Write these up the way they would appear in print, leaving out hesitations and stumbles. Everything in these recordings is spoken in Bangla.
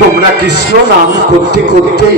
তোমরা কৃষ্ণ নাম করতে করতে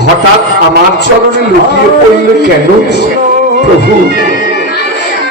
হঠাৎ আমার চরণে লুটিয়ে পড়লে কেন প্রভু?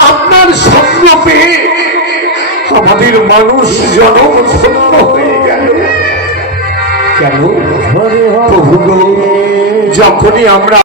আপনার স্বপ্ন পেয়ে আমাদের মানুষ জনম ধন্য হয়ে গেল কেন প্রভু? যখনই আমরা